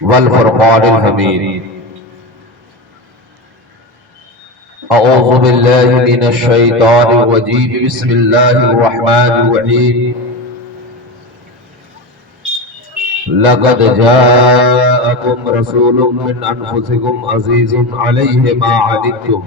والفرقان الحمید۔ اعوذ باللہ من الشیطان الرجیم، بسم اللہ الرحمن الرحیم۔ لقد جاءکم رسول من انفسکم عزیز علیہ ما عنتم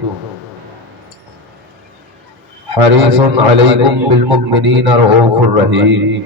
حریص علیکم بالمؤمنین رؤوف رحیم۔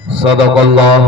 صدق اللہ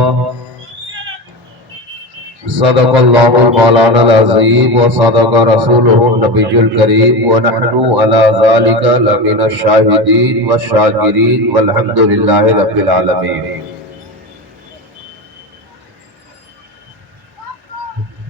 مولانا العظیم وصدق رسولہ النبی الکریم ونحن علی ذالک لمن الشاہدین والشاکرین والحمد للہ رب العالمین۔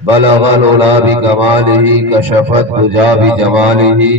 بلغ العلا بکمالہ کشف الدجی بجمالہ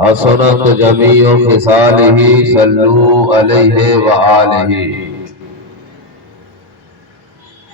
حسنت جمیع خصالہ صلوا علیہ وآلہ۔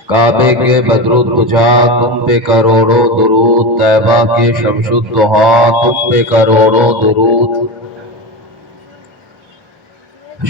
کعبے کے بدر الدجا تم پہ کروڑوں درود، طیبہ کے شمس الضحیٰ تم پہ کروڑوں درود،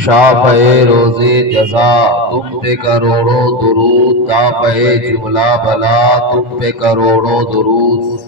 شافع روز جزا تم پہ کروڑوں درود، دافع جملہ بلا تم پہ کروڑوں درود۔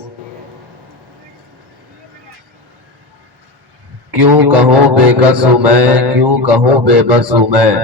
کیوں کہوں بے کس میں، کیوں کہوں بے بس میں،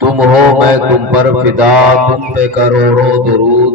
تم ہو میں تم پر فدا تم پہ کروڑوں درود۔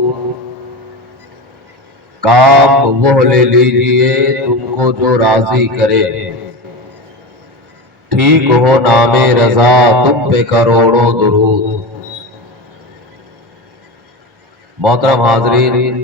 کام وہ لے لیجئے تم کو جو راضی کرے، ٹھیک ہو نام رضا تم پہ کروڑوں درود۔ محترم حاضرین،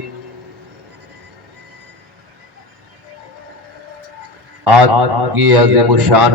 آج کی عظیم الشان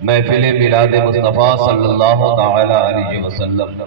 محفل میلاد مصطفیٰ صلی اللہ تعالی علیہ وسلم،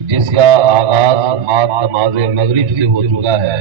جس کا آغاز نماز مغرب سے ہو چکا ہے،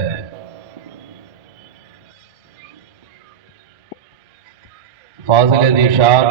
فاضل ذیشان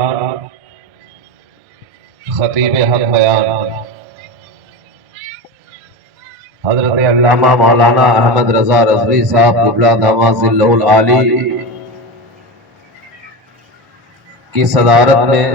خطیب حق بیان حضرت علامہ مولانا احمد رضا رضوی صاحب قبلہ داماد ظلہ العالی کی صدارت میں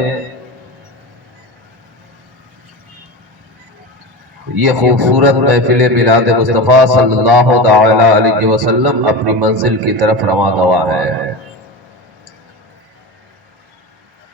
یہ خوبصورت محفل میلاد مصطفیٰ صلی اللہ تعالی علیہ وسلم اپنی منزل کی طرف رواں دوا ہے۔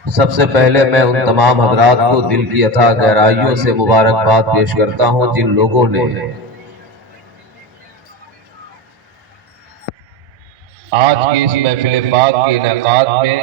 سب سے پہلے میں ان تمام حضرات کو دل کی اتھا گہرائیوں سے مبارکباد پیش کرتا ہوں جن لوگوں نے آج کی اس محفل پاک کے انعقاد میں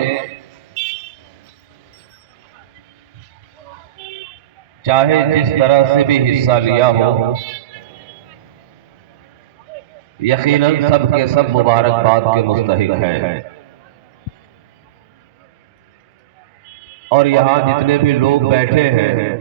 چاہے جس طرح سے بھی حصہ لیا ہو، یقیناً سب کے سب مبارکباد کے مستحق ہیں۔ اور یہاں جتنے بھی لوگ بیٹھے ہیں،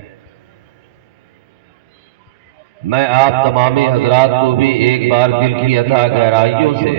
میں آپ تمامی حضرات کو بھی ایک بار دل کی اتھا گہرائیوں سے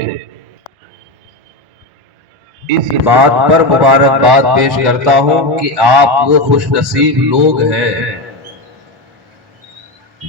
اس بات پر مبارکباد پیش کرتا ہوں کہ آپ وہ خوش نصیب لوگ ہیں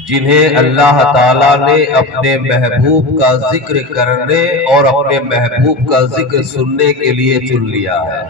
جنہیں اللہ تعالیٰ نے اپنے محبوب کا ذکر کرنے اور اپنے محبوب کا ذکر سننے کے لیے چن لیا ہے۔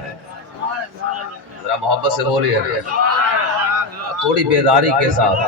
ذرا محبت سے بولیے، تھوڑی بیداری کے ساتھ،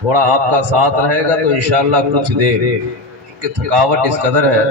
تھوڑا آپ کا ساتھ رہے گا تو انشاءاللہ کچھ دیر، کہ تھکاوٹ اس قدر ہے،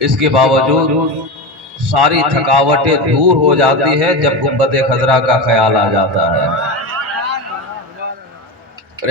اس کے باوجود ساری تھکاوٹیں دور ہو جاتی ہیں جب گنبد خضرا کا خیال آ جاتا ہے۔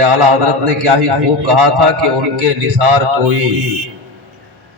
اعلیٰ حضرت نے کیا ہی خوب کہا تھا کہ ان کے نثار کوئی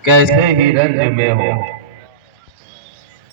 کیسے ہی رنج میں ہو،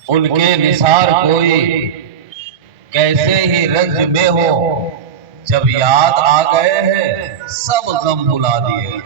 ان کے نثار کوئی کیسے ہی رنج میں ہو، جب یاد آ گئے ہیں سب غم بھلا دیے،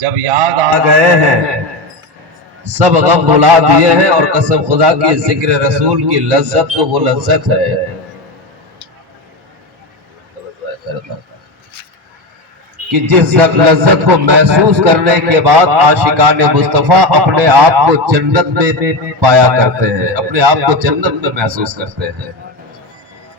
جب یاد آ گئے ہیں سب غم بھلا دیے ہیں۔ اور قسم خدا کی ذکر رسول کی لذت تو وہ لذت ہے کہ جس لذت کو محسوس کرنے کے بعد عاشقان مصطفیٰ اپنے آپ کو جنت میں پایا کرتے ہیں، اپنے آپ کو جنت میں محسوس کرتے ہیں،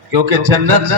کیونکہ جنت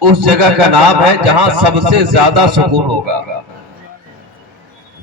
اس جگہ کا نام ہے جہاں سب سے زیادہ سکون ہوگا،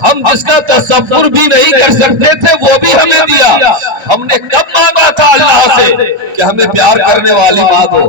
ہم جس کا تصور بھی نہیں کر سکتے تھے وہ بھی ہمیں دیا. ہم نے کب مانگا تھا اللہ سے کہ ہمیں پیار کرنے والی ماں دو.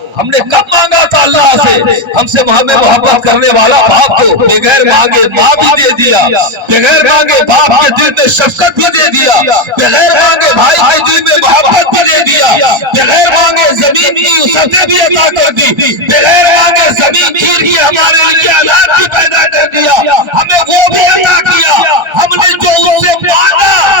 ہم نے کب مانگا تھا اللہ سے ہم سے ہمیں محبت کرنے والا باپ دو. بغیر مانگے ماں بھی دے دیا, بغیر مانگے باپ کے دل میں شفقت بھی دے دیا, بغیر مانگے بھائی کے دل میں محبت بھی دے دیا, بغیر مانگے زمین کی وسعتیں بھی عطا کر دی, بغیر مانگے زمین چیر کی ہمارے لیے اولاد بھی پیدا کر دیا. ہمیں وہ بھی عطا کیا. ہم نے جو ان سے مانگا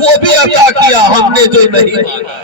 وہ بھی عطا کیا, ہم نے جو نہیں مانگا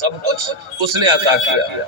سب کچھ اس نے عطا کیا.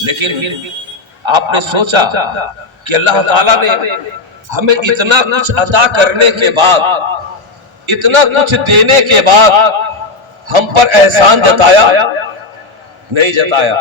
لیکن آپ نے سوچا کہ اللہ تعالیٰ نے ہمیں اتنا کچھ عطا کرنے کے بعد, اتنا کچھ دینے کے بعد ہم پر احسان جتایا نہیں جتایا.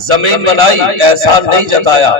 زمین بنائی احسان نہیں جتایا,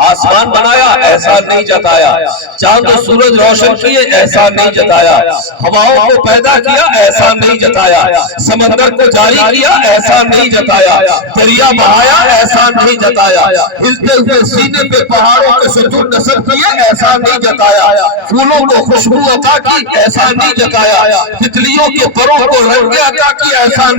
آسمان بنایا احسان نہیں جتایا, چاند و سورج روشن کیے احسان نہیں جتایا, ہواؤں کو پیدا کیا احسان نہیں جتایا, سمندر کو جاری کیا احسان نہیں جتایا, دریا بہایا احسان نہیں جتایا, ہلتے ہوئے سینے پہ پہاڑوں کے ستون نصب کیے احسان نہیں جتایا, پھولوں کو خوشبو عطا کی احسان نہیں جتایا, تتلیوں کے پروں کو رنگ عطا کی احسان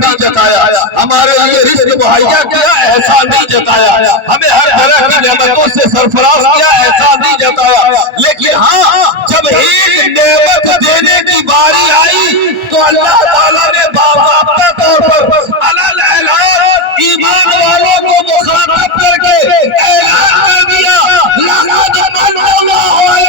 نہیں جتایا, ہمارے لیے رزق مہیا کیا احسان نہیں جتایا, ہمیں ہر طرح کی نعمتوں سے سرفراز کیا احسان نہیں جتایا. لیکن ہاں جب ایک نعمت دینے کی باری آئی تو اللہ تعالیٰ نے باضابطہ طور پر علل اعلان ایمان والوں کو مخاطب کر کے اعلان کر دیا, لقد من اللہ علی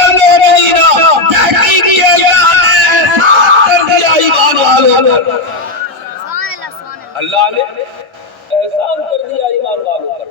المؤمنین, تحقیق یہ اللہ نے احسان کر دیا ایمان والوں پر. اللہ نے احسان کر دیا ایمان والوں پر,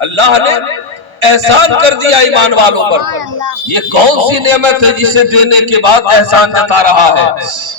اللہ نے احسان کر دیا ایمان والوں پر. یہ کون سی نعمت ہے جسے دینے کے بعد احسان جتا رہا ہے؟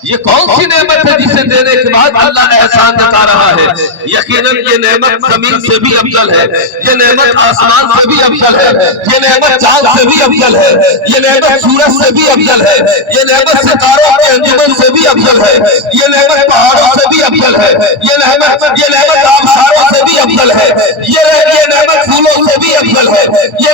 یہ کون سی نعمت ہے جسے دینے کے بعد اللہ احسان جتا رہا ہے؟ یقیناً یہ نعمت زمین سے بھی افضل ہے, یہ نعمت آسمان سے بھی افضل ہے, یہ نعمت چاند سے بھی افضل ہے, یہ نعمت سورج سے بھی افضل ہے, یہ نعمت ستاروں کے انجمن سے بھی افضل ہے, یہ نعمت پہاڑوں سے بھی افضل ہے, یہ نعمت آبشاروں سے بھی افضل ہے, یہ نعمت پھولوں سے بھی افضل ہے, یہ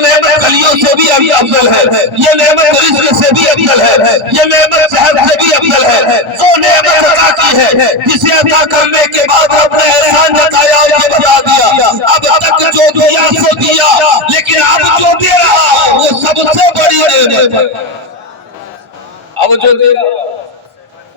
نعمت کلیوں سے بھی افضل ہے, یہ نعمت رزق سے بھی افضل ہے, یہ نعمت صحت سے بھی افضل ہے. وہ نعمت عطا کی ہے جسے عطا کرنے کے بعد رب نے احسان جتایا اور یہ بتا دیا اب تک جو دیا سو دیا, لیکن اب جو دے رہا وہ سب سے بڑی نعمت ہے. اب جو دے رہا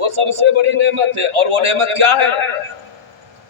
وہ سب سے بڑی نعمت ہے. اور وہ نعمت کیا ہے؟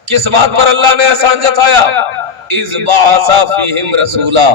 کس بات پر اللہ نے احسان جتایا؟ اذ بعث فیہم رسولا,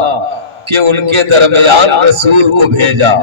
کہ ان کے درمیان رسول کو بھیجا.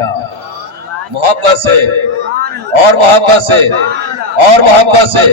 محبت سے اور محبت سے اور محبت سے.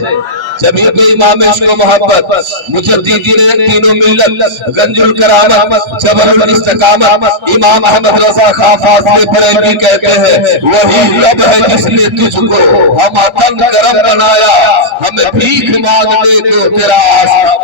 جبھی بھی امام عشق و محبت, مجددین تینوں ملت, گنج الکرامت, جبر الاستقامت, امام احمد رضا خان فاضل بریلوی کہتے ہیں وہی رب ہے جس نے تجھ کو ہم تن کرم بنایا, ہمیں بھیک مانگنے کو تیرا آسرا.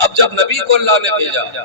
اب جب نبی کو اللہ نے بھیجا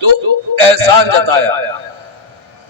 تو احسان جتایا,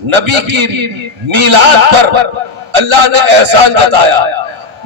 نبی کی میلاد پر اللہ نے احسان جتایا,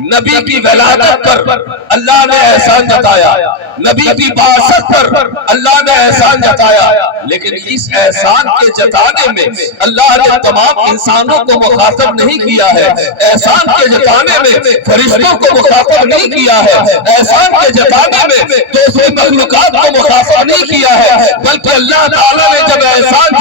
نبی کی ولادت پر اللہ نے احسان جتایا, نبی کی بعثت پر اللہ نے احسان جتایا. لیکن اس احسان کے جتانے میں اللہ نے تمام انسانوں کو مخاطب نہیں کیا ہے, احسان کے جتانے میں فرشتوں کو مخاطب نہیں کیا ہے, احسان کے جتانے میں دوسری مخلوقات کو مخاطب نہیں کیا ہے, بلکہ اللہ تعالیٰ نے جب احسان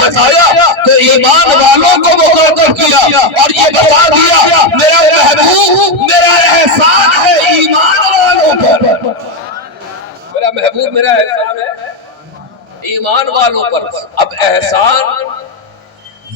جتایا تو ایمان والوں کو مخاطب کیا اور یہ بتا دیا میرا محبوب میرا احسان ہے ایمان والوں پر. میرا محبوب میرا احسان ہے ایمان والوں پر. اب احسان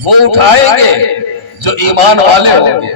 وہ اٹھائیں گے جو ایمان والے ہوں گے,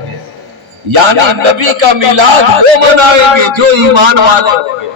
یعنی نبی کا میلاد وہ منائیں گے جو ایمان والے ہوں گے.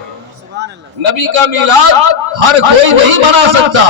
نبی کا میلاد ہر کوئی نہیں منا سکتا.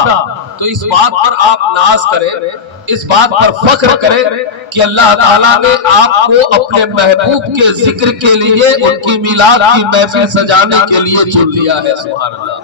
تو اس بات پر آپ ناز کریں, اس بات پر فخر کریں کہ اللہ تعالیٰ نے آپ کو اپنے محبوب کے ذکر کے لیے ان کی میلاد کی محفل سجانے کے لیے چن لیا ہے. سبحان اللہ,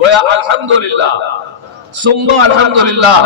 گویا الحمدللہ ثم الحمدللہ.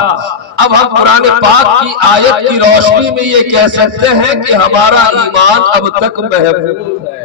اب ہم قرآن پاک کی آیت کی روشنی میں یہ کہہ سکتے ہیں کہ ہمارا ایمان اب تک محفوظ ہے,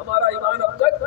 ہمارا ایمان اب تک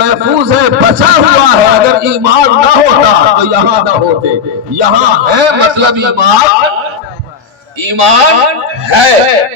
محفوظ ہے, بچا ہوا ہے. اگر ایمان نہ ہوتا تو یہاں نہ ہوتے. یہاں ہے مطلب ایمان ہے،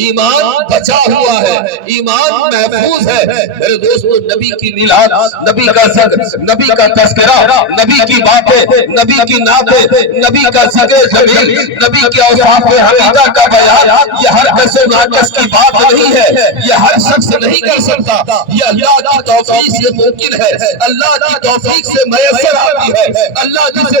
ایمان بچا ہوا ہے، ایمان محفوظ ہے۔ میرے دوستو، نبی کی میلاد، نبی کا ذکر، نبی کا تذکرہ، نبی کی باتیں، نبی کی نعتیں، نبی کا ذکر جمیل، نبی کے اوصاف حمیدہ کا بیان، یہ ہر کس و ناقص کی بات نہیں ہے، یہ ہر شخص نہیں کر سکتا، یہ اللہ کی توفیق سے ممکن ہے، اللہ کی توفیق سے میسر آتی ہے۔ اللہ جسے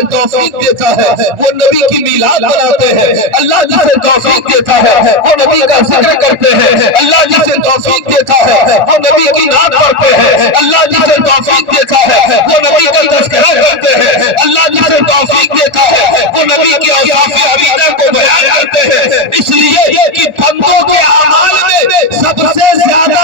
توفیق دیتا ہے وہ نبی کی میلاد مناتے ہیں، اللہ جسے توفیق دیتا ہے وہ نبی کا ذکر کرتے ہیں، اللہ جسے توفیق دیتا ہے وہ نبی کی نعت پڑھتے ہیں، اللہ جسے توفیق دیتا ہے وہ نبی کا تذکرہ کرتے ہیں، اللہ جسے توفیق دیتا ہے وہ نبی کے اوصاف حمیدہ کو بیان کرتے ہیں۔ اس لیے کہ بندوں کے اعمال میں سب سے زیادہ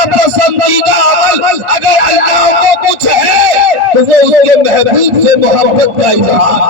پسندیدہ عمل اگر اللہ کو کچھ ہے تو وہ اس کے محبوب سے محبت کا اظہار،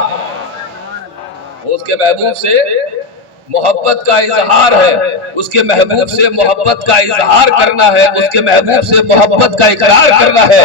اس کے محبوب سے محبت کا اظہار ہے، اس کے محبوب سے محبت کا اظہار کرنا ہے، اس کے محبوب سے محبت کا اقرار کرنا ہے۔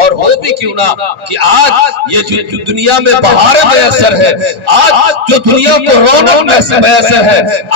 اور ہو بھی کیوں نہ کہ آج یہ جو دنیا میں بہار میسر ہے، آج جو دنیا کو رونق میسر ہے،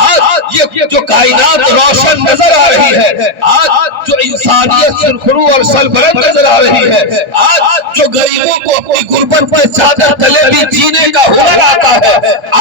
آج یہ جو کائنات روشن نظر آ رہی ہے، آج جو انسانیت سرخرو اور سربلند نظر آ رہی ہے، آج جو غریبوں کو اپنی غربت پر چادر تلے بھی جینے کا ہنر آتا ہے،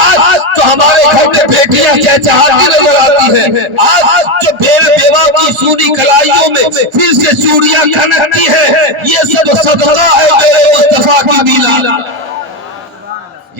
آج جو ہمارے گھر میں بیٹیاں چہچہاتی نظر آتی ہے، آج جو بیوہ کی سونی کلائیوں میں پھر سے چوڑیاں کھنکتی ہیں، یہ سب صدقہ ہے میرے مصطفیٰ کی میلاد،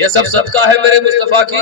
یہ سب صدقہ ہے میرے مصطفیٰ کی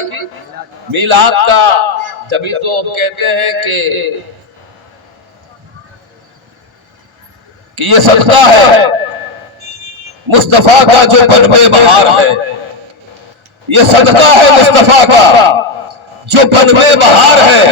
میلاد کا۔ جبھی تو کہتے ہیں کہ یہ صدقہ ہے مصطفیٰ کا جو بنمے بہار ہے، یہ صدقہ ہے مصطفیٰ کا جو بنمے بہار ہے،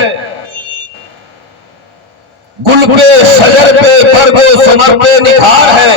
گل پہ شجر پہ برگ و ثمر پہ نکھار ہے،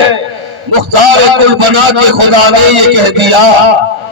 مختار کل بنا کے خدا نے یہ کہہ دیا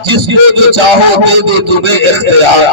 جس کو جو چاہو دے دو تمہیں اختیار،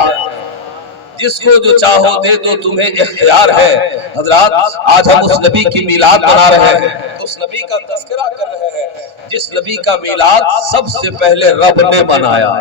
جس کو جو چاہو دے دو تمہیں اختیار ہے۔ حضرات، آج ہم اس نبی کی میلاد منا رہے ہیں، اس نبی کا تذکرہ کر رہے ہیں جس نبی کا میلاد سب سے پہلے رب نے منایا۔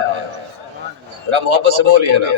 ذرا محبت سے بولیے نا،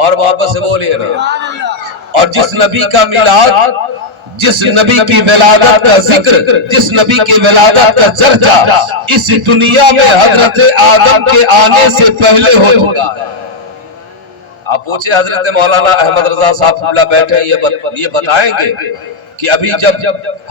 اور محبت سے بولیے نا۔ اور جس نبی کا میلاد، جس نبی کی ولادت کا ذکر، جس نبی کی ولادت کا چرچا اس دنیا میں حضرت آدم کے آنے سے پہلے ہو چکا ہے۔ آپ پوچھیں حضرت مولانا احمد رضا صاحب بیٹھے یہ بتائیں گے کہ ابھی جب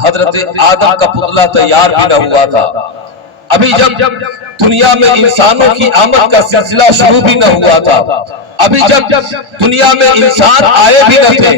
حضرت آدم کا پتلا تیار بھی نہ ہوا تھا، ابھی جب دنیا میں انسانوں کی آمد کا سلسلہ شروع بھی نہ ہوا تھا، ابھی جب دنیا میں انسان آئے بھی نہ تھے،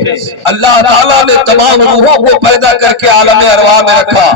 اللہ تعالیٰ نے تمام روحوں کو پیدا کر کے عالم ارواح میں رکھا،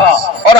اور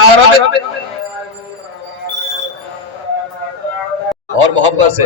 اور محبت سے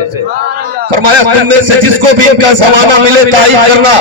فرمایا تم میں سے جس کو بھی ان کا زمانہ ملے تائید کرنا،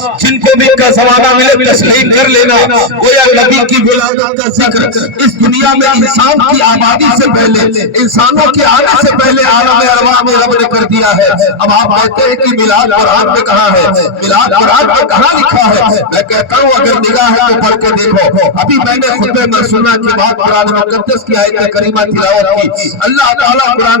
جن کو بھی ان کا زمانہ ملے تسلیم کر لینا۔ گویا نبی کی ولادت کا ذکر اس دنیا میں انسان کی آبادی سے پہلے، انسانوں کے آنے سے پہلے عالم ارواح میں رب نے کر دیا ہے۔ اب آپ کہتے ہیں کہ میلاد قرآن میں کہاں ہے، میلاد قرآن میں کہاں لکھا ہے؟ میں کہتا ہوں اگر نگاہ ہے تو پڑھ کے دیکھو۔ ابھی میں نے خطبہ مرسولہ کی بات قرآن مقدس کی آیت کریمہ تلاوت کی۔ اللہ تعالیٰ قرآن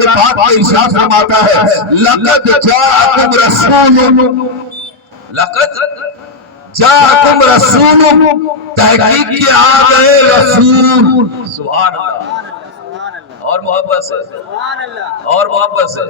پاک میں ارشاد فرماتا ہے لقد جاءکم رسول، لقد جاءکم رسول، تحقیق کے آ گئے رسول۔ سبحان اللہ، اور محبت سے، اور محبت سے،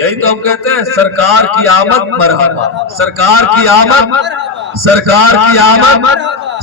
یہی تو ہم کہتے ہیں سرکار کی آمد مرحبا، سرکار کی آمد، سرکار کی آمد،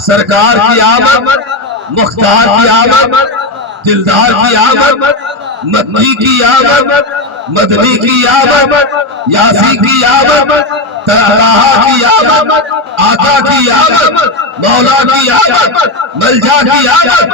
سرکار کی آمد، مختار کی آمد، دلدار کی آمد، مدنی کی آمد، مدنی کی آمد، یاسی کی آمد، طه کی آمد، آقا کی آمد، مولا کی آمد، ملجا کی آمد۔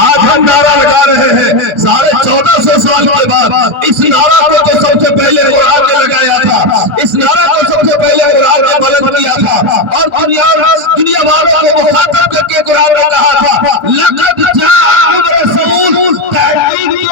آج ہم نعرہ لگا رہے ہیں 1450 سال کے بعد، اس نعرہ کو تو سب سے پہلے قرآن نے لگایا تھا، اس نعرہ کو سب سے پہلے قرآن نے بلند کیا تھا، اور دنیا والوں کو مخاطب کر کے قرآن نے کہا تھا لقد جاءکم رسول، تحقیق کے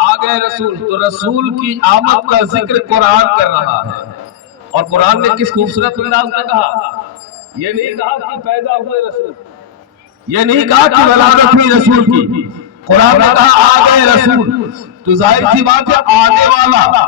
آگے رسول۔ تو رسول کی آمد کا ذکر قرآن کر رہا ہے، اور قرآن نے کس خوبصورت انداز میں کہا، یہ نہیں کہا کہ پیدا ہوئے رسول، یہ نہیں کہا کہ ولادت ہوئی رسول کی، قرآن نے کہا آ گئے رسول، تو ظاہر سی بات ہے آنے والا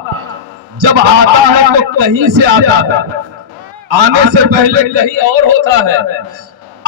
جب آتا ہے تو کہیں سے آتا ہے، آنے سے پہلے کہیں اور ہوتا ہے،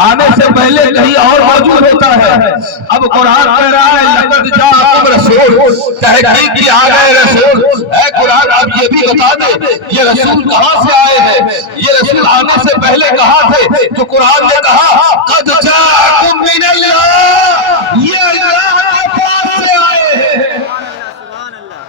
آنے سے پہلے کہیں اور موجود ہوتا ہے۔ اب قرآن کہہ رہا ہے لقد جاءکم رسول، تحقیق کی آ گئے رسول۔ اے قرآن اب یہ بھی بتا دے یہ رسول کہاں سے آئے ہیں، یہ رسول آنے سے پہلے کہاں تھے؟ جو قرآن نے کہا قد جاءکم من اللہ، یہ اللہ کے پاس سے آئے ہیں۔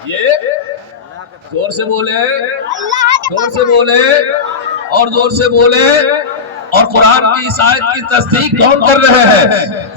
یہ زور سے بولے، زور سے بولے اور زور سے بولے۔ اور قرآن کی اس آیت کی تصدیق کون کر رہے ہیں؟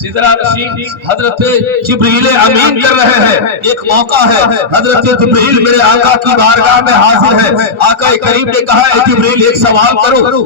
سدرا نشین حضرت جبریل امین کر رہے ہیں۔ ایک موقع ہے حضرت جبریل میرے آقا کی بارگاہ میں حاضر ہے، آقا کریم نے کہا اے جبریل ایک سوال کرو،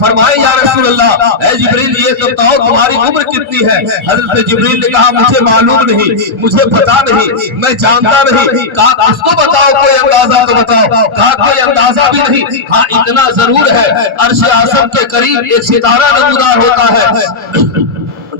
فرمائے یا رسول اللہ اے جبریل یہ بتاؤ تمہاری عمر کتنی ہے؟ حضرت جبریل نے کہا مجھے معلوم نہیں، مجھے پتا نہیں، میں جانتا نہیں۔ کہا اس کو بتاؤ کوئی اندازہ تو بتاؤ۔ کہا کوئی اندازہ بھی نہیں، ہاں اتنا ضرور ہے عرش اعظم کے قریب ایک ستارہ نمودار ہوتا ہے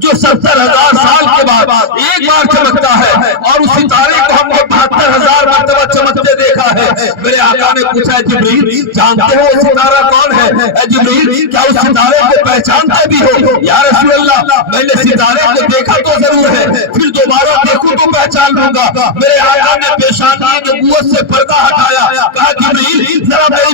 جو 70,000 سال کے بعد ایک بار چمکتا ہے، اور اس ستارے کو ہم نے 72,000 مرتبہ چمکتے دیکھا ہے۔ میرے آقا نے پوچھا جبریل جانتے ہو وہ ستارہ کون ہے؟ اے جبریل کیا اس ستارے کو پہچانتے بھی ہو؟ یا رسول اللہ میں نے ستارے کو دیکھا تو ضرور ہے، پھر دوبارہ دیکھوں تو پہچان لوں گا۔ میرے آقا نے پیشانی نبوت سے پردہ ہٹایا، کہا جبریل ذرا میری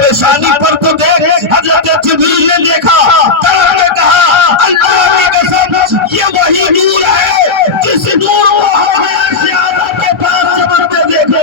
پیشانی پر تو دیکھ۔ حضرت جبریل نے دیکھا، طرف نے کہا اللہ کی قسم یہ وہی نور ہے جس نور کو ہم عرش اعظم کے پاس چمکتے دیکھے۔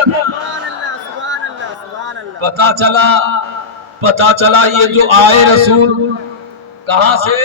پتا چلا یہ جو آئے رسول کہاں سے؟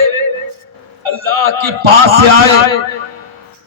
اللہ کے پاس سے آئے،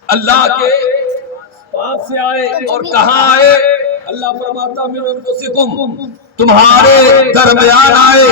اللہ کے پاس سے آئے۔ اور کہاں آئے؟ اللہ فرماتا من انفسکم، تمہارے درمیان آئے،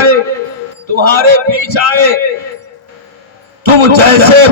تمہارے بیچ آئے۔ تم جیسے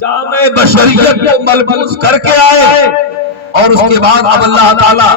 جامع بشریت کو ملبوس کر کے آئے۔ اور اس کے بعد اب اللہ تعالیٰ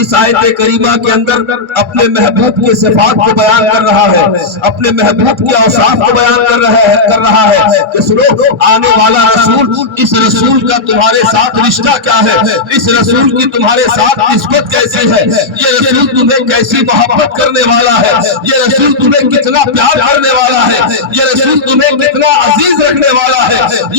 اس آیت کریمہ کے اندر اپنے محبوب کے صفات کو بیان کر رہا ہے، اپنے محبوب کے اوصاف کو بیان کر رہا ہے کہ سنو آنے والا رسول، اس رسول کا تمہارے ساتھ رشتہ کیا ہے، اس رسول کی تمہارے ساتھ نسبت کیسی ہے، یہ رسول تمہیں کیسی محبت کرنے والا ہے، یہ رسول تمہیں کتنا پیار کرنے والا ہے، یہ رسول تمہیں کتنا عزیز رکھنے والا ہے،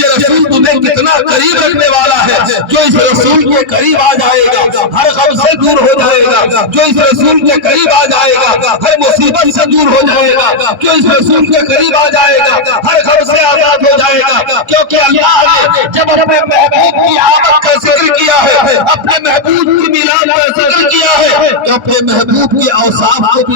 یہ رسول تمہیں کتنا قریب رکھنے والا ہے۔ جو اس رسول کے قریب آ جائے گا ہر غم سے دور ہو جائے گا، جو اس رسول کے قریب آ جائے گا ہر مصیبت سے دور ہو جائے گا، جو اس رسول کے قریب آ جائے گا ہر غم سے آزاد ہو جائے گا۔ کیونکہ اللہ نے جب اپنے محبوب کی آمد کا ذکر کیا ہے، اپنے محبوب کی میلاد کا ذکر کیا ہے، تو اپنے محبوب کے اوصاف کو بھی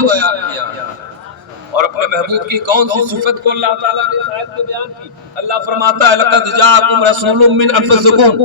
بیان کیا ہے۔ اور اپنے محبوب کی کون سی صفت کو اللہ تعالیٰ نے اس آیت میں بیان کی؟ اللہ فرماتا ہے لقد جاءکم رسول من انفسکم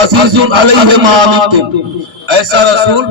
عزیز علیہ ما عنتم، ایسا رسول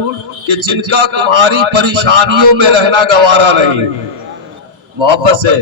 کہ جن کا تمہاری پریشانیوں میں رہنا گوارا نہیں۔ محبت سے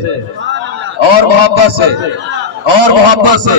اور محبت سے اور محبت سے،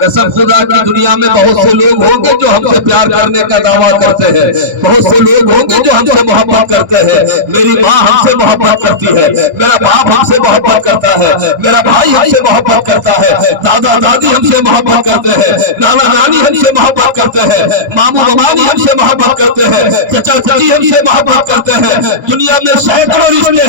قسم خدا کی دنیا میں بہت سے لوگ ہوں گے جو ہم سے پیار کرنے کا دعویٰ کرتے ہیں، بہت سے لوگ ہوں گے جو ہم سے محبت کرتے ہیں۔ میری ماں ہم سے محبت کرتی ہے، میرا باپ ہم سے محبت کرتا ہے، میرا بھائی ہم سے محبت کرتا ہے، دادا دادی ہم سے محبت کرتے ہیں، نانا نانی ہم سے محبت کرتے ہیں، ماموں ممانی ہم سے محبت کرتے ہیں، چچا چچی ہم سے محبت کرتے ہیں۔ دنیا میں سینکڑوں رشتے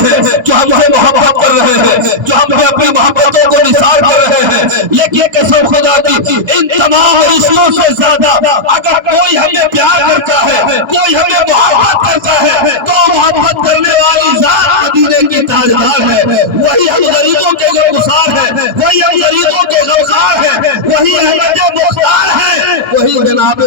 ہیں جو ہم سے محبت کر رہے ہیں، جو ہم سے اپنی محبتوں کو نثار کر رہے ہیں، لیکن قسم خدا کی ان تمام رشتوں سے زیادہ اگر کوئی ہمیں پیار کرتا ہے، کوئی ہمیں محبت کرتا ہے، تو محبت کرنے والی ذات مدینے کی تاجدار ہے، وہی ہم غریبوں کے غمگسار ہے، وہی ہم غریبوں کے غمخوار ہے، وہی احمد مختار ہے، وہی جناب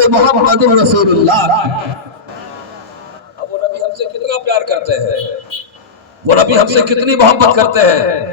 محمد رسول اللہ۔ اب وہ نبی ہم سے کتنا پیار کرتے ہیں، وہ نبی ہم سے کتنی محبت کرتے ہیں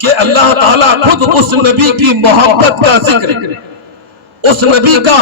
کہ اللہ تعالیٰ خود اس نبی کی محبت کا ذکر، اس نبی کا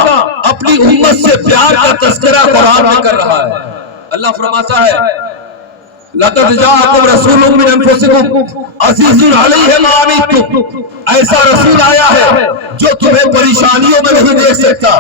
اپنی امت سے پیار کا تذکرہ قرآن میں کر رہا ہے۔ اللہ فرماتا ہے لقد جاءکم رسول من انفسکم عزیز علیہ ما عنتم، ایسا رسول آیا ہے جو تمہیں پریشانیوں میں نہیں دیکھ سکتا،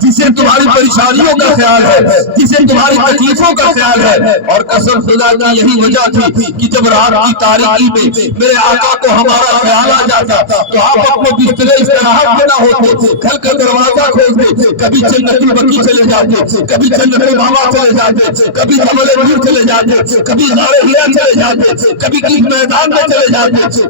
جسے تمہاری پریشانیوں کا خیال ہے، جسے تمہاری تکلیفوں کا خیال ہے. اور قسم خدا کی یہی وجہ تھی کہ جب رات کی تاریکی میں میرے آقا کو ہمارا خیال آ جاتا تو آپ اپنے بسترے استراحت میں نہ ہوتے، گھر کا دروازہ کھولتے، کبھی جنت البقیع چلے جاتے، کبھی جنت الماوا چلے جاتے، کبھی جبل نور چلے جاتے، کبھی غار ہرا چلے جاتے، کبھی کسی میدان میں چلے جاتے،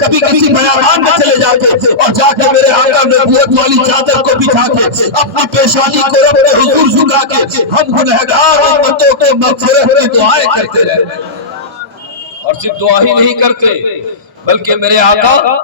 کبھی کسی بیابان میں چلے جاتے، اور جا کے میرے آقا نبوت والی چادر کو بچھا کے اپنی پیشانی کو رب کے حضور جھکا کے ہم گنہگار امتوں کے مغفرت کی دعائیں کرتے رہتے. اور صرف دعا ہی نہیں کرتے بلکہ میرے آقا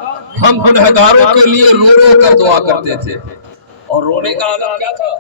ہم گنہگاروں کے لیے رو رو کر دعا کرتے تھے. اور رونے کا عالم کیا تھا؟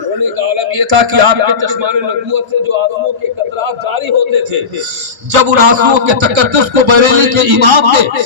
رونے کا عالم یہ تھا کہ آپ کے چشمان نبوت سے جو آنسوؤں کے قطرات جاری ہوتے تھے، جب ان آنسوؤں کے تقدس کو بریلی کے امام نے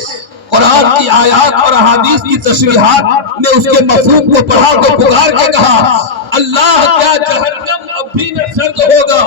قرآن کی آیات اور احادیث کی تشریحات میں اس کے مفہوم کو پڑھا تو پکار کے کہا اللہ کیا جہنم اب بھی نہ سرد ہوگا،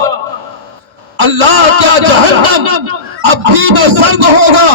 اللہ کیا جہنم اب بھی نہ سرد ہوگا.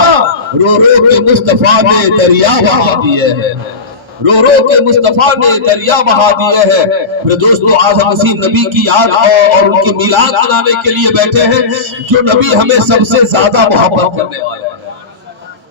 رو رو کے مصطفیٰ نے دریا بہا دیے ہیں، رو رو کے مصطفیٰ نے دریا بہا دیے ہیں. میرے دوستو آج ہم اسی نبی کی یاد اور ان کی میلاد منانے کے لیے بیٹھے ہیں جو نبی ہمیں سب سے زیادہ محبت کرنے والا ہے.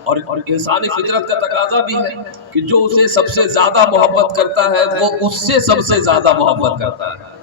اور انسانی فطرت کا تقاضا بھی ہے کہ جو اسے سب سے زیادہ محبت کرتا ہے وہ اس سے سب سے زیادہ محبت کرتا ہے،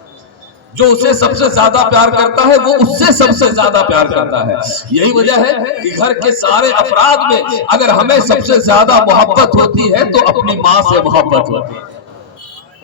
جو اسے سب سے زیادہ پیار کرتا ہے وہ اس سے سب سے زیادہ پیار کرتا ہے. یہی وجہ ہے کہ گھر کے سارے افراد میں اگر ہمیں سب سے زیادہ محبت ہوتی ہے تو اپنی ماں سے محبت ہوتی ہے.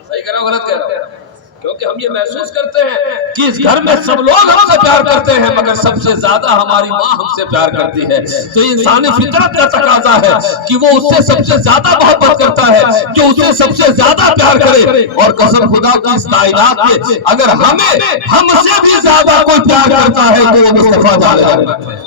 صحیح کہہ رہا ہوں غلط کہہ رہا ہوں؟ کیونکہ ہم یہ محسوس کرتے ہیں کہ اس گھر میں سب لوگ ہم سے پیار کرتے ہیں مگر سب سے زیادہ ہماری ماں ہم سے پیار کرتی ہے. تو انسانی فطرت کا تقاضا ہے کہ وہ اس سے سب سے زیادہ محبت کرتا ہے جو اسے سب سے زیادہ پیار کرے. اور قسم خدا کی اس کائنات میں اگر ہم سے بھی زیادہ کوئی پیار کرتا ہے تو وہ مصطفیٰ جان ہے.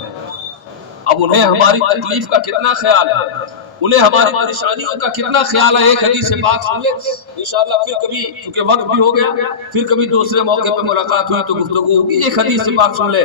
اب انہیں ہماری تکلیف کا کتنا خیال ہے، انہیں ہماری پریشانیوں کا کتنا خیال ہے. ایک حدیث پاک سن لیں انشاءاللہ، پھر کبھی چونکہ وقت بھی ہو گیا پھر کبھی دوسرے موقع پہ ملاقات ہوئی تو گفتگو ہوگی. ایک حدیث پاک سن لیں.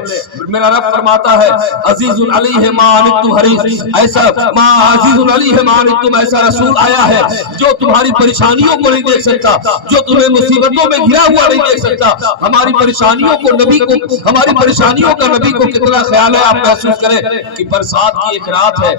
میرا رب فرماتا ہے عزیز علیہ ما عنتم حریص، ایسا ما عزیز علیہ ما عنتم، ایسا رسول آیا ہے جو تمہاری پریشانیوں کو نہیں دیکھ سکتا، جو تمہیں مصیبتوں میں گھرا ہوا نہیں دیکھ سکتا. ہماری پریشانیوں کو نبی کو، ہماری پریشانیوں کا نبی کو کتنا خیال ہے. آپ محسوس کریں کہ برسات کی ایک رات ہے،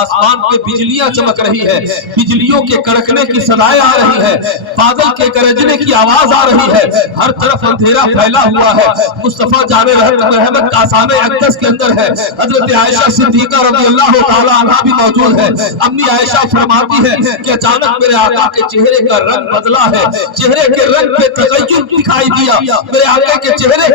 آسمان پہ بجلیاں چمک رہی ہے، بجلیوں کے کڑکنے کی صدائیں آ رہی ہے، بادل کے گرجنے کی آواز آ رہی ہے، ہر طرف اندھیرا پھیلا ہوا ہے. مصطفیٰ جان رحمت کاسان اقدس کے اندر ہے. حضرت عائشہ صدیقہ رضی اللہ تعالی عنہا بھی موجود ہے. امی عائشہ فرماتی ہے کہ اچانک میرے آقا کے چہرے کا رنگ بدلا ہے، چہرے کے رنگ پہ تغیر دکھائی دیا. میرے آقا کے چہرے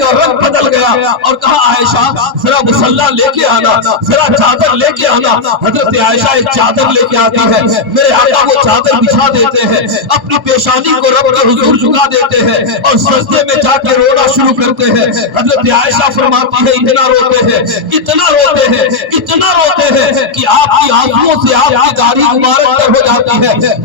کا رنگ بدل گیا اور کہا عائشہ ذرا مصلی لے کے آنا، ذرا چادر لے کے آنا. حضرت عائشہ ایک چادر لے کے آتی ہے، میرے آقا وہ چادر بچھا دیتے ہیں، اپنی پیشانی کو رب کے حضور جھکا دیتے ہیں اور سجدے میں جا کے رونا شروع کرتے ہیں. حضرت عائشہ فرماتی ہے اتنا روتے ہیں، اتنا روتے ہیں، اتنا روتے ہیں کہ آپ کی آنکھوں سے آپ کی داڑھی مبارک تر ہو جاتی ہے،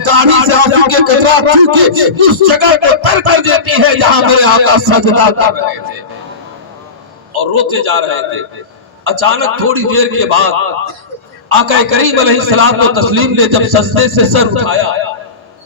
داڑھی سے آنسو کے قطرات چونکہ اس جگہ کو تر کر دیتی ہے جہاں میرے آقا سجدہ کر رہے تھے اور روتے جا رہے تھے. اچانک تھوڑی دیر کے بعد آقا کریم علیہ السلام و تسلیم نے جب سجدے سے سر اٹھایا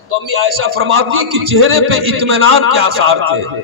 تو امی عائشہ فرماتی ہے کہ چہرے پہ اطمینان کے آثار تھے،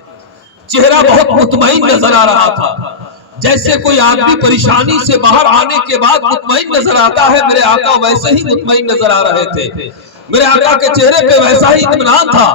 چہرہ بہت مطمئن نظر آ رہا تھا، جیسے کوئی آدمی پریشانی سے باہر آنے کے بعد مطمئن نظر آتا ہے. میرے آقا ویسے ہی مطمئن نظر آ رہے تھے، میرے آقا کے چہرے پہ ویسا ہی اطمینان تھا.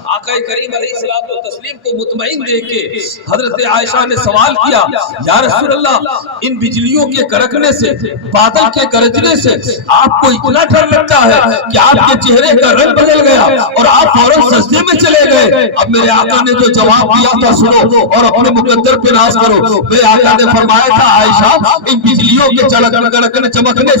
آقا کریم علیہ السلام و تسلیم کو مطمئن دیکھ کے حضرت عائشہ نے سوال کیا یا رسول اللہ ان بجلیوں کے کڑکنے سے، بادل کے گرجنے سے آپ کو اتنا ڈر لگتا ہے کہ آپ کے چہرے کا رنگ بدل گیا اور آپ فوراً سجدے میں چلے گئے. اب میرے آقا نے جو جواب دیا تھا سنو اور اپنے مقدر پہ ناز کرو. میرے آقا نے فرمایا تھا عائشہ ان بجلیوں کے کڑکنے چمکنے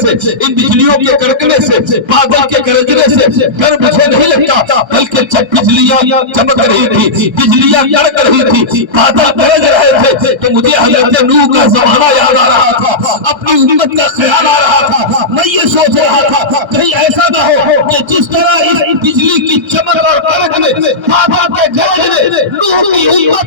سے، ان بجلیوں کے کڑکنے سے، بادل کے گرجنے سے ڈر مجھے نہیں لگتا، بلکہ جب بجلیاں چمک رہی تھی، بجلیاں کڑک رہی تھی، بادل گرج رہے تھے، تو مجھے حضرت نوح کا زمانہ یاد آ رہا تھا، اپنی امت کا خیال آ رہا تھا۔ میں یہ سوچ رہا تھا کہیں ایسا نہ ہو کہ جس طرح اس بجلی کی چمک اور کڑک نے، بادل کے گرج نے نوح کی امت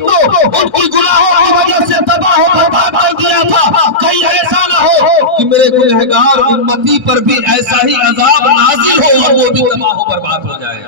کو ان کی گناہوں کی وجہ سے تباہ و برباد کر دیا تھا، کہیں ایسا نہ ہو کہ میرے گنہگار امتی پر بھی ایسا ہی عذاب نازل ہو اور وہ بھی تباہ و برباد ہو جائے۔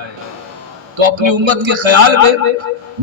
تو اپنی امت کے خیال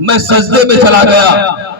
میں سجدے میں چلا گیا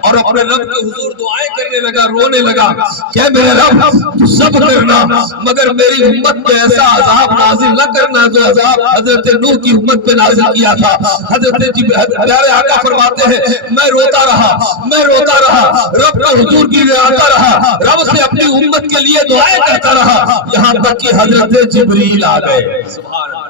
اور اپنے رب کے حضور دعائیں کرنے لگا، رونے لگا کہ میرے رب تو سب کرنا مگر میری امت پہ ایسا عذاب نازل نہ کرنا جو عذاب حضرت نوح کی امت پہ نازل کیا تھا۔ حضرت پیارے آقا فرماتے ہیں میں روتا رہا، رب کا حضور کی آتا رہا، رب سے اپنی امت کے لیے دعائیں کرتا رہا، یہاں تک کہ حضرت جبریل آ گئے۔ سبحان اللہ،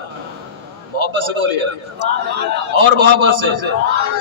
محبت سے بولیے اور محبت سے۔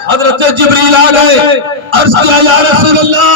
حضرت جبریل آ گئے، عرض کیا یا رسول اللہ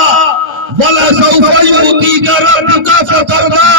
وَلَسَوْفَ يُؤْتِيكَ رَبُّكَ فَتَرْضَىٰ،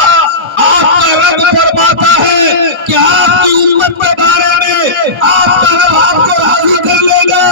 آپ کا رب فرماتا ہے کہ آپ کی امت کے بارے میں آپ کا رب آپ کو راضی کر لے گا،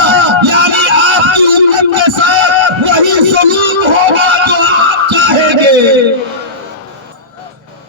یعنی آپ کی امت کے ساتھ وہی سلوک ہوگا جو آپ چاہیں گے۔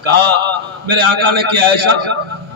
کہا میرے آقا نے کہ عائشہ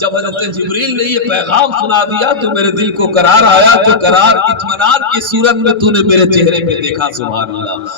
جب حضرت جبریل نے یہ پیغام سنا دیا تو میرے دل کو قرار آیا، جو قرار اطمینان کی صورت میں تو نے میرے چہرے پہ دیکھا۔ سبحان اللہ۔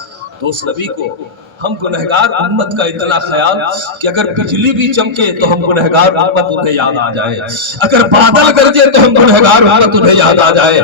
تو اس نبی کو ہم گنہگار امت کا اتنا خیال کہ اگر بجلی بھی چمکے تو ہم گنہگار امت انہیں یاد آ جائے، اگر بادل گرجے تو ہم گنہگار امت انہیں یاد آ جائے،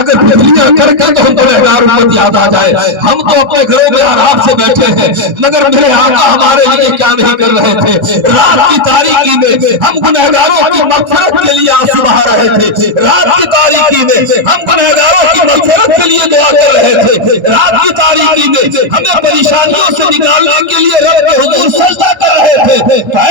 اگر بجلیاں کڑکیں تو ہم گنہگار امت یاد آ جائے۔ ہم تو اپنے گھروں میں آرام سے بیٹھے ہیں مگر میرے آقا ہمارے لیے کیا نہیں کر رہے تھے۔ رات کی تاریکی میں ہم گنہگاروں کی مغفرت کے لیے آنسو بہا رہے تھے، رات کی تاریکی میں ہم گنہگاروں کی مغفرت کے لیے دعا کر رہے تھے، رات کی تاریکی میں ہمیں پریشانیوں سے نکالنے کے لیے رب کے حضور سجدہ کر رہے تھے۔ اے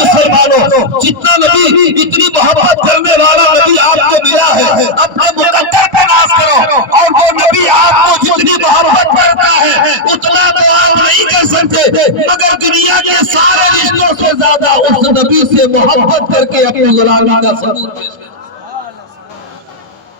مسلمانوں، جتنا نبی اتنی محبت کرنے والا نبی آپ کو ملا ہے، اپنے مقدر پہ ناز کرو، اور وہ نبی آپ کو جتنی محبت کرتا ہے اتنا تو آپ نہیں کر سکتے، مگر دنیا کے سارے رشتوں سے زیادہ اس نبی سے محبت کر کے اپنی غلامی کا ثبوت پیش کریں۔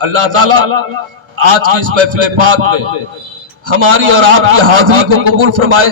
اللہ تعالیٰ آج کی اس محفل پاک میں ہماری اور آپ کی حاضری کو قبول فرمائے۔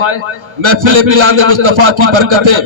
محفل میلاد مصطفیٰ کی برکتیں،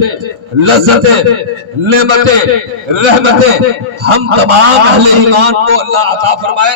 لذتیں، نعمتیں، رحمتیں ہم تمام اہل ایمان کو اللہ عطا فرمائے،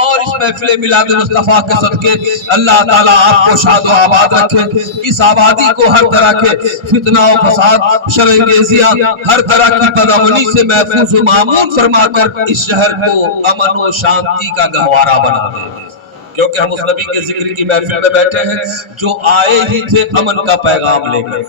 اور اس محفل میلاد مصطفیٰ کے صدقے اللہ تعالیٰ آپ کو شاد و آباد رکھے۔ اس آبادی کو ہر طرح کے فتنہ و فساد، شر انگیزیاں، ہر طرح کی بدامنی سے محفوظ و مامون فرما کر اس شہر کو امن و شانتی کا گہوارہ بنا دے، کیونکہ ہم اس نبی کے ذکر کی محفل میں بیٹھے ہیں جو آئے ہی تھے امن کا پیغام لے کر،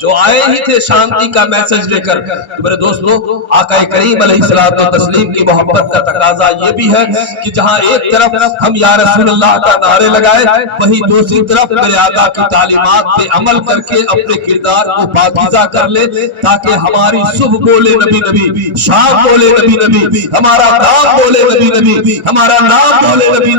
جو آئے ہی تھے شانتی کا میسج لے کر۔ تو میرے دوستو، آقا کریم علیہ الصلوۃ والتسلیم کی محبت کا تقاضا یہ بھی ہے کہ جہاں ایک طرف ہم یا رسول اللہ کا نعرے لگائے، وہی دوسری طرف میرے آقا کی تعلیمات پہ عمل کر کے اپنے کردار کو پاکیزہ کر لے، تاکہ ہماری صبح بولے نبی نبی، شام بولے نبی نبی، ہمارا کام بولے نبی نبی، ہمارا نام بولے نبی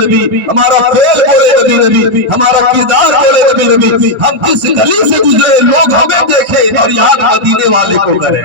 نبی، ہمارا فعل بولے نبی نبی، ہمارا کردار بولے نبی نبی۔ ہم جس گلی سے گزرے لوگ ہمیں دیکھیں اور یاد مدینے والے کو کریں،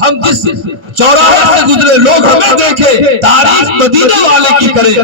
ہم جس چوراہے سے گزرے لوگ ہمیں دیکھیں تعریف مدینے والے کی کریں،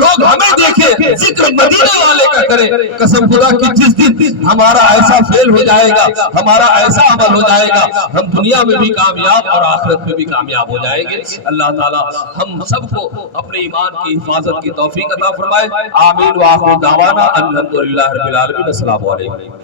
لوگ ہمیں دیکھیں ذکر مدینے والے کا کریں۔ قسم خدا کی جس دن ہمارا ایسا فعل ہو جائے گا، ہمارا ایسا عمل ہو جائے گا، ہم دنیا میں بھی کامیاب اور آخرت میں بھی کامیاب ہو جائیں گے۔ اللہ تعالی ہم سب کو اپنے ایمان کی حفاظت کی توفیق عطا فرمائے۔ آمین وآخر دعوانا الحمدللہ رب العالمین۔ السلام علیکم۔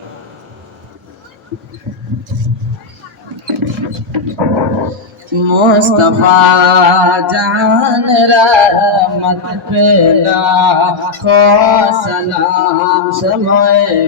مصطفیٰ جان رحمت پہ لاکھوں سلام، شمع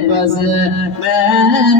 بز میں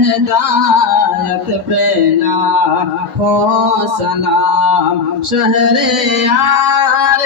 ہدایت پہ لاکھوں سلام، شہر یار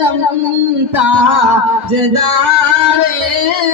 رم تاجدار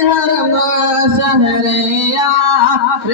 حرم، شہر یار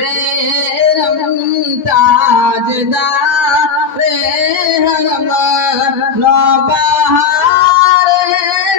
رم تاجدار حرم، نوبہار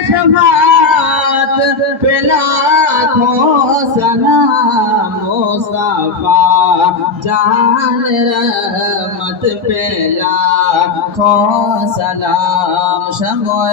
شفاعت پہ لاکھوں سلام، مصطفیٰ جان رحمت پہ لاکھوں لاکھوں سلام شمع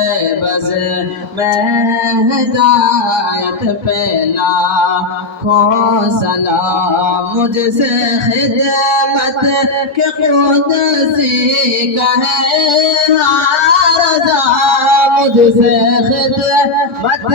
بز میں ہدایت پہ لاکھوں سلام مجھ سے خدمت کے قدسی کہے رضا مجھ سے خدمت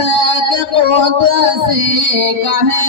کے قدسی کہے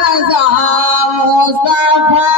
رضا مصطفیٰ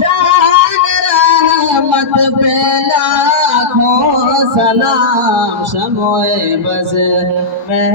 جان رحمت پہ لاکھوں سلام شمع بز میں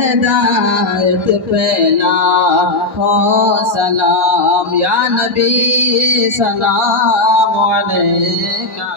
ہدایت پہ لاکھوں سلام یا نبی سلام علیکہ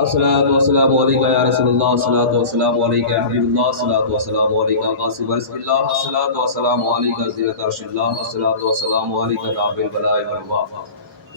الصلاۃ والسلام علیکہ یا رسول اللہ، الصلاۃ والسلام علیکہ یا حبیب اللہ، الصلاۃ والسلام علیکہ قاسم رزق اللہ، الصلاۃ والسلام علیکہ زینت عرش اللہ، الصلاۃ والسلام علیکہ دعو البلاء والوباء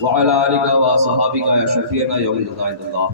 وعلی آلکہ وصحابکہ یا شفیعنا یوم القیامہ عند اللہ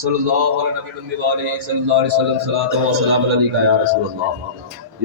صلی اللہ علیہ نبی وآلہ صلی اللہ علیہ وسلم، الصلاۃ والسلام علیکہ یا رسول اللہ۔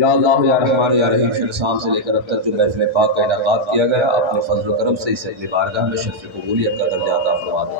یا اللہ یا رحمان یا رحیم، شر شام سے لے کر اب تک جو محفل پاک کا انعقاد کیا گیا، اپنے فضل و کرم سے اسے اپنی بارگاہ میں شرف قبولیت کا درجہ عطا فرما دے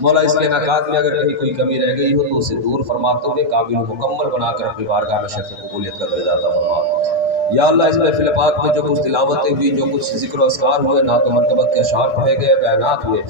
مولا۔ اس کے انعقاد میں اگر کہیں کوئی کمی رہ گئی ہو تو اسے دور فرماتے ہوئے کامل و مکمل بنا کر اپنی بارگاہ میں شرف قبولیت کا درجہ عطا فرما دے۔ یا اللہ اس محفل پاک میں جو کچھ تلاوتیں ہوئی، جو کچھ ذکر و اذکار ہوئے، نعت و مرتبت کے اشعار پڑھے گئے، بیانات ہوئے،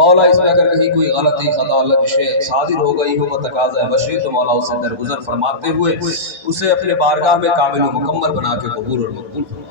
مولا اس میں اگر کہیں کوئی غلطی خطا لغزش صادر ہو گئی ہو بتقاضۂ بشری تو مولا اسے درگزر فرماتے ہوئے اسے اپنے بارگاہ میں کامل و مکمل بنا کے قبول اور مقبول فرما۔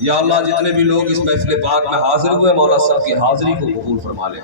یا اللہ جتنے بھی لوگ اس محفل پاک میں حاضر ہوئے، مولا سب کی حاضری کو قبول فرما لے۔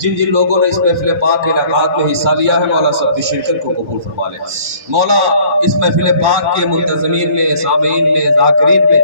جن جن لوگوں نے اس محفل پاک کے انعقاد میں حصہ لیا ہے، مولا سب کی شرکت کو قبول فرما لے۔ مولا اس محفل پاک کے منتظمین میں، سامعین میں، ذاکرین میں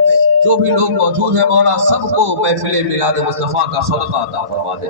جو بھی لوگ موجود ہیں، مولا سب کو محفل میلاد مصطفیٰ کا صدقہ عطا فرما دے۔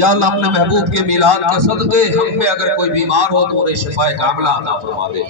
یا اللہ اپنے محبوب کے میلاد کے صدقے ہم میں اگر کوئی بیمار ہو تو انہیں شفاء کاملہ عطا فرما دے،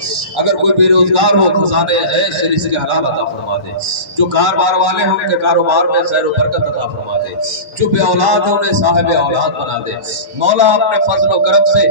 اگر کوئی بے روزگار ہو خزانے غیب سے رزق حلال عطا فرما دے، جو کاروبار والے ہیں ان کے کاروبار میں خیر و برکت عطا فرما دے، جو بے اولاد ہیں انہیں صاحب اولاد بنا دے۔ مولا اپنے فضل و کرم سے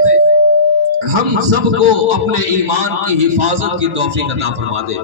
ہم سب کو اپنے ایمان کی حفاظت کی توفیق عطا فرما دے،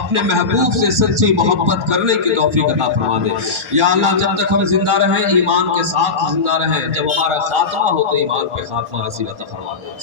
اپنے محبوب سے سچی محبت کرنے کی توفیق عطا فرما دے۔ یا اللہ جب تک ہم زندہ رہیں ایمان کے ساتھ زندہ رہیں، جب ہمارا خاتمہ ہو تو ایمان پہ خاتمہ نصیب عطا فرما دے۔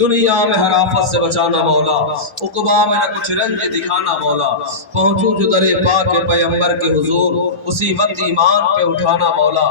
دنیا میں ہر آفت سے بچانا مولا، عقبہ میں نہ کچھ رنج دکھانا مولا، پہنچوں جو در پاک پیغمبر کے حضور اسی وقت ایمان پہ اٹھانا مولا۔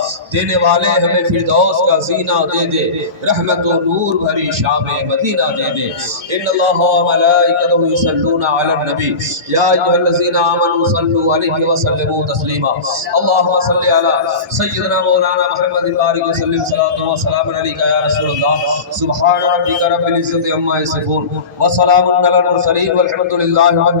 دینے والے ہمیں فردوس کا زینہ دے دے، رحمت و نور بھری شام مدینہ دے دے۔ ان اللہ و ملائکتہ یصلون علی النبی یا ایھا الذین آمنوا صلوا علیہ وسلموا تسلیما۔ اللہم صل علی سیدنا مولانا محمد بارک وسلم صلاۃ و سلام علیک یا رسول اللہ۔ سبحان ربک رب العزۃ عما یصفون وسلام علی المرسلین والحمد للہ رب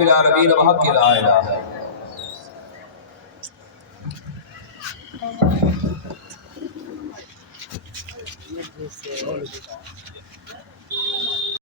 العالمین بحق لا الہ الا اللہ۔